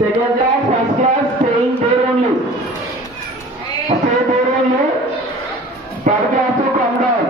Second class, first class, staying there only. Stay there only. Third class to come down.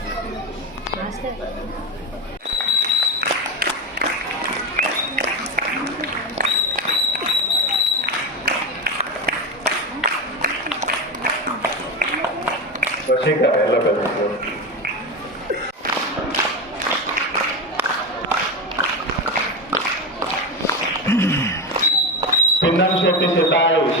Pindam Shetty Shetayush,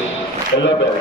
yellow bell.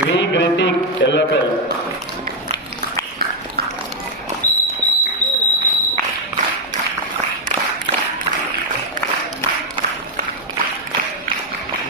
V. Gritik, yellow bell.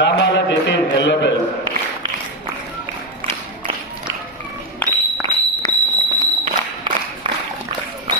Namala Jitin, yellow bell.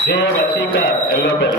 J. Vashika, yellow bell.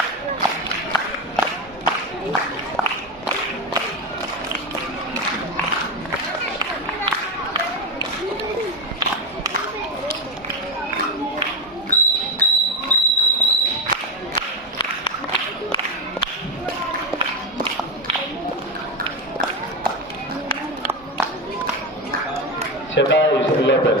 Shetayush, yellow bell.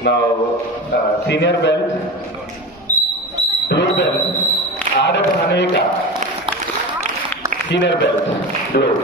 Now, senior belt, blue belt, Adab Haneka, senior belt, blue.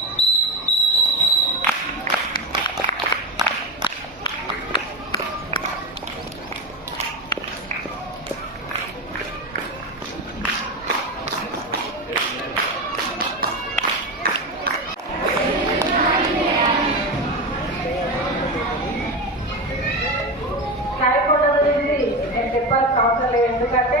ఎందుకంటే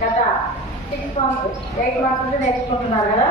గత 6 months 8 months నుంచి నేర్చుకుంటున్నారు కదా.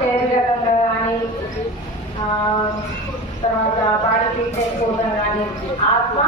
శరీరకంగా కానీ తర్వాత body fitness కోసం కానీ ఆత్మ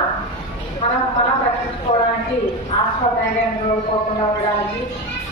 మనం రక్షించుకోవడానికి ఆత్మధైర్యాన్ని కోల్పోకుండా ఉండడానికి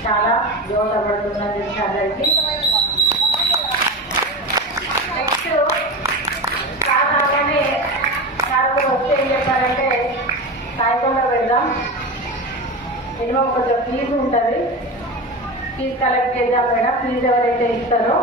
చాలా దోహదపడుతుందని చెప్పి అందరికీ. నెక్స్ట్ సాధారణనే చాలా వస్తే ఏం చెప్పారంటే సాయంత్రంలో వెళ్దాం, మినిమం కొంచెం ఫీజు ఉంటుంది, ఫీజు కలెక్ట్ చేద్దాం మేడం, ఫీజు ఎవరైతే ఇస్తారో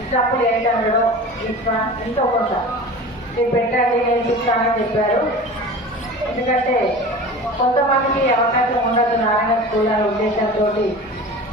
ఎగ్జాంపుల్ 800 ఎంతో కొంత మీరు పెట్టండి నేను చూస్తానని చెప్పారు. ఎందుకంటే కొంతమందికి అవకాశం ఉండదు నారాయణ స్కూల్ అనే ఉద్దేశంతో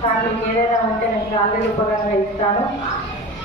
కానీ మీకు ఏదైనా ఉంటే నేను శాలరీ రూపకంగా ఇస్తాను.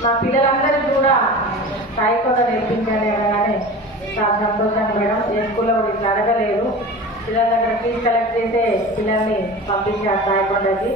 మా పిల్లలందరికీ కూడా సాయికొండ నేర్పించాలి అనగానే చాలా సంతోషంగా మేడం. ఏ స్కూల్లో ఇట్లా అడగలేదు, పిల్లల దగ్గర ఫీజు కలెక్ట్ చేసే పిల్లల్ని పంపించారు సాయికొండకి.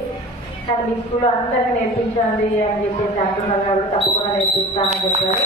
కానీ మీ స్కూల్లో అందరికీ నేర్పించండి అని చెప్పేసి అంటున్నారు కాబట్టి తప్పకుండా నేర్పిస్తానని చెప్పారు.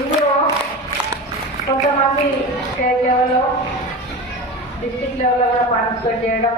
ఇందులో కొంతమంది స్టేట్ లెవెల్లో, డిస్ట్రిక్ట్ లెవెల్లో కూడా పార్టిసిపేట్ చేయడం,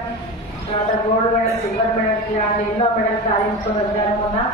తర్వాత గోల్డ్ మెడల్, సిల్వర్ మెడల్స్ లాంటి ఎన్నో మెడల్స్ సాధించుకొని వచ్చారనుకున్నా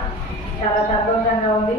చాలా సంతోషంగా ఉంది.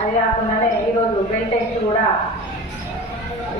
అది కాకుండానే ఈరోజు బెల్ట్ టెస్ట్ కూడా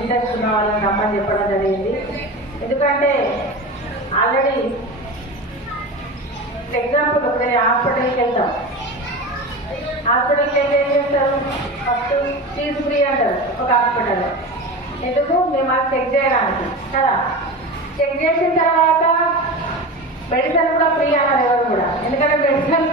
ఇంట్రెస్ట్ ఉన్న వాళ్ళని రమ్మని చెప్పడం జరిగింది. ఎందుకంటే ఆల్రెడీ ఎగ్జాంపుల్ ఇప్పుడు హాస్పిటల్కి వెళ్తాం, హాస్పిటల్కి వెళ్ళి ఏం చేస్తారు, ఫస్ట్ ఫీజు ఫ్రీ అంటారు ఒక హాస్పిటల్లో. ఎందుకు? మేము అది చెక్ చేయడానికి కదా. చెక్ చేసిన తర్వాత మెడిసిన్ కూడా ఫ్రీ అన్నారు ఎవరు కూడా, ఎందుకంటే మెడిసిన్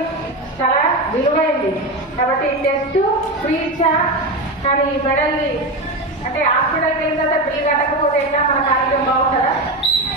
చాలా విలువైంది కాబట్టి టెస్ట్ ఫ్రీ ఇచ్చా. కానీ ఈ మెడల్ని అంటే హాస్పిటల్కి వెళ్ళిన తర్వాత బిల్లు కట్టకపోతే ఎట్లా మన ఆరోగ్యం బాగుంటుందా?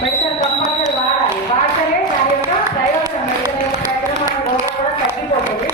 మెడిసిన్ కంపల్సరీ వాడాలి, వాడితేనే దాని యొక్క ప్రయోజనం, మెడిసిన్ యొక్క ప్రయోజనం మన రోగం కూడా తగ్గిపోతుంది.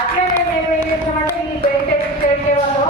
అట్లనే మేము ఏం చేస్తామంటే ఈ బెల్ట్ స్టేట్ లెవెల్లో,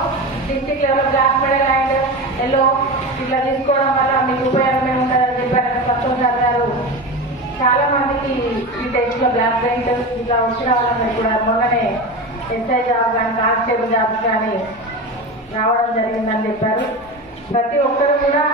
డిస్ట్రిక్ట్ లెవెల్లో బ్లాక్ మెడల్ అండ్ ఎల్లో ఇట్లా తీసుకోవడం వల్ల మీకు ఉపయోగమే ఉంటుందని చెప్పారు సంతోష్ సార్ గారు. చాలా మందికి ఈ టెస్ట్ లో బ్లాక్ బెల్ట్ ఇట్లా వచ్చిన వాళ్ళందరికీ కూడా మొన్ననే ఎస్ఐ జాబ్ కానీ కానిస్టేబుల్ జాబ్ కానీ రావడం జరిగిందని చెప్పారు. ప్రతి ఒక్కరు కూడా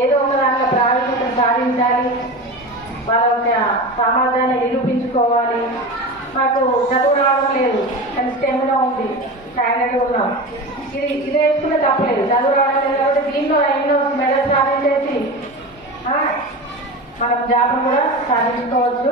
ఏదో ఒక దాంట్లో ప్రావీణ్యం సాధించాలి, వాళ్ళ యొక్క సామర్థ్యాన్ని నిరూపించుకోవాలి. మాకు చదువు రావడం లేదు కానీ స్టెమినా ఉంది, స్టాండర్డ్ ఉన్నాం, ఇది వేసుకునే తప్పలేదు. చదువు రావడం లేదు కాబట్టి దీంట్లో ఎన్నో మెడల్ సాధించేసి మనం జాబ్ కూడా సాధించుకోవచ్చు.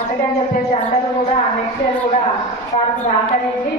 అందుకని చెప్పేసి అందరూ కూడా నెక్స్ట్ ఇయర్ కూడా దానికి సహకరించి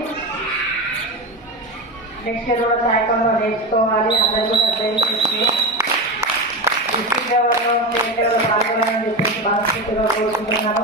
నెక్స్ట్ ఇయర్ కూడా సాయకంలో నేర్చుకోవాలి. అందరూ కూడా డిస్ట్రిక్ట్ లెవెల్లో, స్టేట్ లెవెల్లో పాల్గొనాలని చెప్పేసి మనస్ఫూర్తిగా కోరుకుంటున్నాను.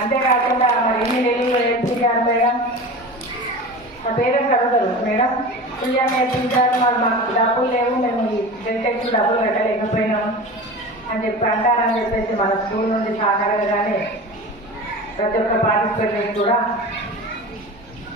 అంతేకాకుండా మరి ఎన్ని నెలలు నేర్పించారు మేడం, మా పేరెంట్స్ అడుగుతారు, మేడం ఫ్రీగా నేర్పించారు, మాకు డబ్బులు లేవు, మేము ఈ బెల్టెక్స్ డబ్బులు కట్టలేకపోయినాము అని చెప్పి అంటారని చెప్పేసి మన స్కూల్ నుండి సాగడగానే ప్రతి ఒక్క పార్టిసిపేట్ కూడా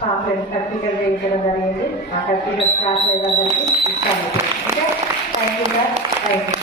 సర్టిఫికేట్ చేయించడం జరిగింది. ఆ సర్టిఫికేట్ క్లాస్ అందరికీ ఇస్తాను. Okay, thank you sir, thank you.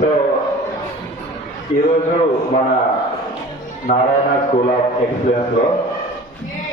So ఈరోజు మన నారాయణ స్కూల్ ఆఫ్ ఎక్సలెన్స్ లో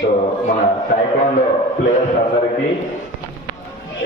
సో మన టైక్వాండో ప్లేయర్స్ అందరికీ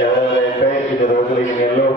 ఎవరెవరైతే ఇది రోజులు ఈ నెలలు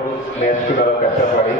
నేర్చుకున్నారో కష్టపడి,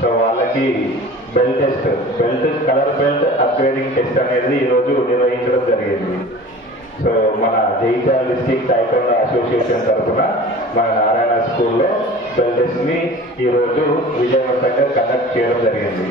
సో వాళ్ళకి belt test, colour belt upgrading test అనేది ఈరోజు నిర్వహించడం జరిగింది. సో మన జైత్యాల డిస్ట్రిక్ట్ టైక్వాండో అసోసియేషన్ తరఫున మన నారాయణ స్కూల్లో బెల్ట్ టెస్ట్ ని ఈరోజు విజయవంతంగా కండక్ట్ చేయడం జరిగింది.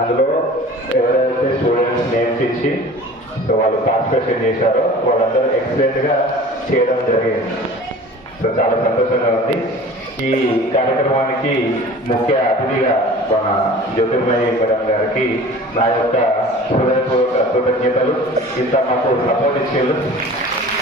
అందులో ఎవరైతే స్టూడెంట్స్ నేమ్స్ ఇచ్చి సో వాళ్ళు పార్టిసిపేషన్ చేశారో వాళ్ళందరూ ఎక్సలెంట్ గా చేయడం జరిగింది. సో చాలా సంతోషంగా ఉంది. ఈ కార్యక్రమానికి ముఖ్య అతిథిగా మన జ్యోతిర్మయి మేడం గారికి నా యొక్క హృదయపూర్వక కృతజ్ఞతలు. ఇంత మాకు సపోర్ట్ ఇచ్చేళ్ళు.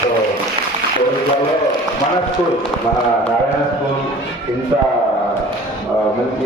సో కోరికలలో మన స్కూల్, మన నారాయణ స్కూల్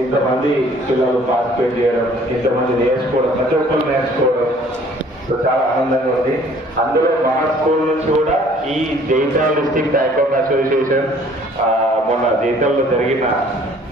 ఇంతమంది పిల్లలు పార్టిసిపేట్ చేయడం, ఇంతమంది నేర్చుకోవడం, ప్రతి ఒక్కరు నేర్చుకోవడం సో చాలా ఆనందంగా ఉంది. అందులో మన స్కూల్ నుంచి కూడా ఈ జైత్యాల డిస్ట్రిక్ట్ టైక్వాండో అసోసియేషన్ మొన్న జైత్యాలలో జరిగిన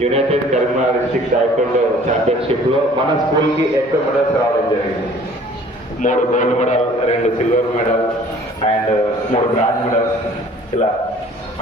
United Karimnagar district taekwondo championship లో మన స్కూల్ కి ఎక్కువ మెడల్స్ రావడం జరిగింది. 3 gold medal, 2 silver medal and 3 bronze medals. ఇలా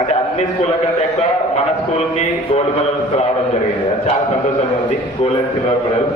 అంటే అన్ని స్కూళ్ళ కంటే ఎక్కువ మన స్కూల్ కి గోల్డ్ మెడల్స్ రావడం జరిగింది. చాలా సంతోషంగా ఉంది. Gold and silver medal.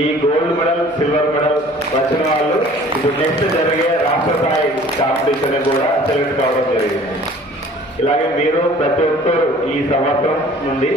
ఈ గోల్డ్ మెడల్, సిల్వర్ మెడల్ వచ్చిన వాళ్ళు ఇప్పుడు నెక్స్ట్ జరిగే రాష్ట్ర స్థాయి కాంపిటీషన్ కూడా సెలెక్ట్ కావడం జరిగింది. ఇలాగే మీరు ప్రతి ఒక్కరు ఈ సంవత్సరం నుండి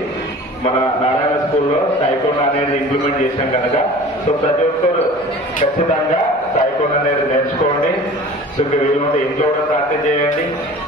మన నారాయణ స్కూల్లో టైక్వాండో అనేది ఇంప్లిమెంట్ చేశాం కనుక సో ప్రతి ఒక్కరు ఖచ్చితంగా టైక్వాండో అనేది నేర్చుకోండి. సో ఇంకా వీలుంటే ఇంట్లో కూడా ప్రాక్టీస్ చేయండి.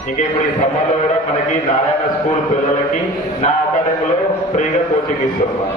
ఇంకా ఇప్పుడు ఈ సమ్మర్లో కూడా మనకి నారాయణ స్కూల్ పిల్లలకి నా అకాడమీలో ఫ్రీగా కోచింగ్ ఇస్తున్నాం.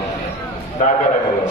నా అకాడమీలో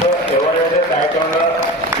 సో ఎవరైతే టైక్వాండో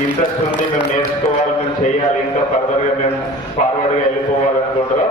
ఇంట్రెస్ట్ ఉంది, మేము నేర్చుకోవాలి, మేము చేయాలి, ఇంకా ఫర్దర్ గా మేము ఫార్వర్డ్ గా వెళ్ళిపోవాలనుకుంటారో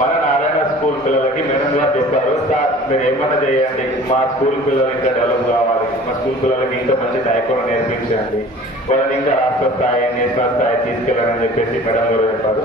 మన నారాయణ స్కూల్ పిల్లలకి మేడం గారు చెప్పారు, సార్ మీరు ఏమన్నా చేయండి, మా స్కూల్ పిల్లలు ఇంకా డెవలప్ కావాలి, మా స్కూల్ పిల్లలకి ఇంకా మంచి టైక్వాండో నేర్పించండి, వాళ్ళని ఇంకా రాష్ట్ర స్థాయి, నేషనల్ స్థాయి తీసుకెళ్ళాలని చెప్పేసి మేడం గారు చెప్పారు.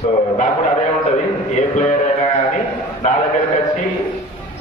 సో నాకు కూడా అదే ఉంటుంది, ఏ ప్లేయర్ అయినా కానీ నా దగ్గరికి వచ్చి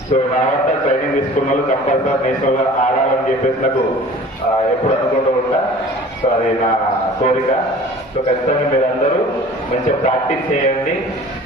సో నా వద్ద ట్రైనింగ్ తీసుకున్న వాళ్ళు కంపల్సరీ నేషనల్ ఆడాలని చెప్పేసి నాకు ఎప్పుడు అనుకుంటూ ఉంటా. సో అది నా కోరిక. సో ఖచ్చితంగా మీరు అందరూ మంచిగా ప్రాక్టీస్ చేయండి.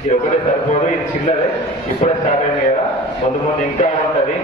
ఇది ఒకటే సరిపోదు, ఇది చిన్నదే, ఇప్పుడే స్టార్ట్ అయింది కదా, ముందు ముందు ఇంకా ఉంటుంది,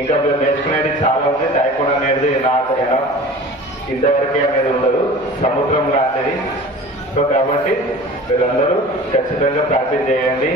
ఇంకా మీరు నేర్చుకునేది చాలా ఉంది. టైకోండో అనేది నాకు ఇంతవరకే అనేది ఉండదు, సముద్రం లాంటిది. సో కాబట్టి మీరందరూ ఖచ్చితంగా ప్రాక్టీస్ చేయండి.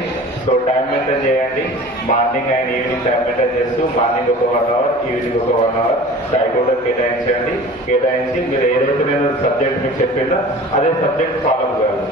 సో టైం మెయింటైన్ చేయండి. Morning and evening time maintain చేస్తూ మార్నింగ్ ఒక 1 అవర్, ఈవినింగ్ ఒక 1 అవర్ టైకోండో కేటాయించండి. కేటాయించి మీరు ఏదైతే నేను సబ్జెక్ట్ మీకు చెప్పిందో అదే సబ్జెక్ట్ ఫాలో కావాలి.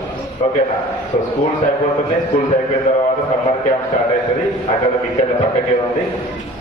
ఓకేనా? సో స్కూల్స్ అయిపోతున్నాయి. స్కూల్స్ అయిపోయిన తర్వాత సమ్మర్ క్యాంప్ స్టార్ట్ అవుతుంది. అక్కడ ఇక్కడ పక్కకే ఉంది.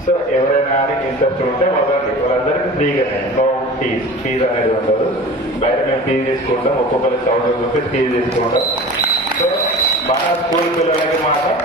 సో ఎవరైనా కానీ ఇంట్రెస్ట్ ఉంటే వాళ్ళందరికీ ఫ్రీగానే, నో ఫీజ్ అనేది ఉండదు. బయట మేము ఫీజు తీసుకుంటాం, ఒక్కొక్కరికి 1000 రూపీస్ ఫీజు తీసుకుంటాం. సో మన స్కూల్ పిల్లలకి మాత్రం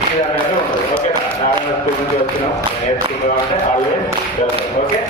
ఫీజు అనేది ఉండదు. ఓకేనా? నారాయణ స్కూల్ నుంచి వచ్చినాం, నేర్చుకుంటాం అంటే ఆల్వేస్ వెల్కమ్. ఓకే?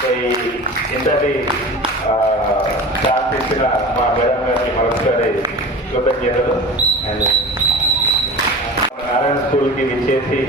సో ఈ ఇంతటి ఛాన్స్ ఇచ్చిన మా మేడం గారికి మరొకసారి కృతజ్ఞతలు. అండ్ నారాయణ స్కూల్కి విచ్చేసి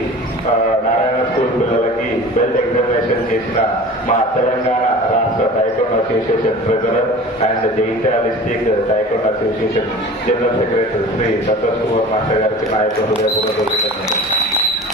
నారాయణ స్కూల్ పిల్లలకి బెల్ట్ ఎగ్జామినేషన్ చేసిన మా తెలంగాణ రాష్ట్ర taekwondo association treasurer and Jagtial district taekwondo association general secretary Shri Santosh Kumar master గారికి నా యొక్క హృదయపూర్వక.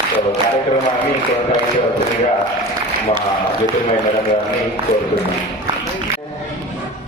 సో కార్యక్రమాన్ని కొనసాగించవలసిందిగా మా జ్యోతిర్మయ మేడం గారిని కోరుతున్నాం.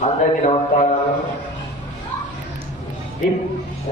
అందరికీ నమస్కారాలు.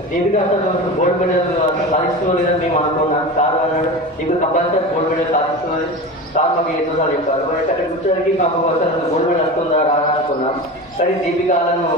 దీపిక అసలు గోల్డ్ మెడల్ సాధిస్తున్నదని మేము అనుకున్నాం. సార్ అన్నాడు నీకు కంపల్సరీ గోల్డ్ మెడల్ సాధిస్తున్నది. సార్ మాకు ఎన్నోసార్లు చెప్పారు. ఎక్కడ కూర్చోడానికి మాకు అసలు గోల్డ్ మెడల్ వస్తుందా రాదా అనుకున్నాం. కానీ దీపికలను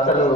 అసలు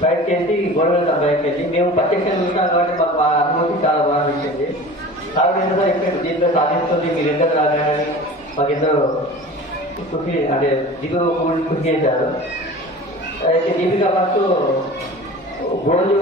ఫైట్ చేసి గోల్డ్ మెడల్ సంపాదించింది. మేము ప్రత్యక్షంగా చూస్తాం కాబట్టి మాకు ఆ అనుభూతి చాలా బాగా అనిపించింది. సార్ ఎన్నోసారి చెప్పాడు దీంట్లో సాధిస్తుంది, మీరు ఎందుకు రాగానే మాకు ఎంతో కృషి అంటే దిగువ కృషి చేశారు. అయితే దీపిక ఫస్ట్ గోల్డ్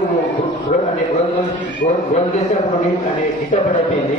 అంటే గోల్డ్ చేసేటప్పుడు అంటే డిస్టర్బెడ్ అయిపోయింది.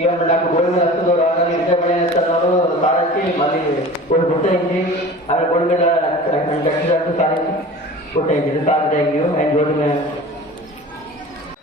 ఇక నాకు గోల్డ్ మీద వస్తుందో రాగానే డిస్టర్బెడ్ అయిస్తున్నారు. సాధించి మళ్ళీ గోల్డ్ గుర్తించి ఆమె గోల్డ్ మీద ఖచ్చితంగా సాధించి గుర్తించింది. Sir thank you. And gold మీద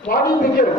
What you became?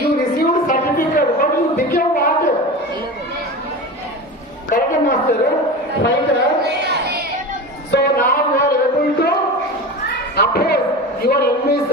You received certificate. What you became? What? Karate master, fighter. So now you are able to oppose your enemies.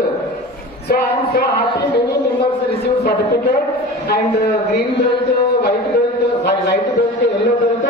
So I am so happy. Many members received certificate and green belt, white belt, light belt, yellow belt.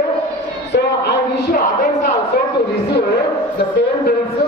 So I wish you others also to receive the same belts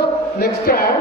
next time.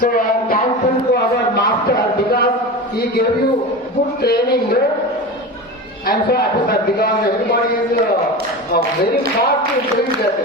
So I am thankful to our master because he gave you good training. I am so happy sir because everybody is very fast in doing that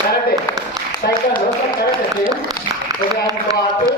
karate. Taekwondo, karate same. So I am so happy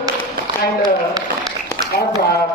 and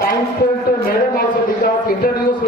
thankful to madam also because introduced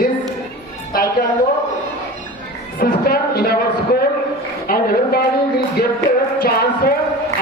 this Taekwondo system in our school and everybody will get a chance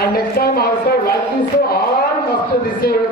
and next time also like this all must receive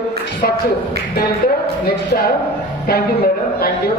such belt next time. Thank you madam. Thank you.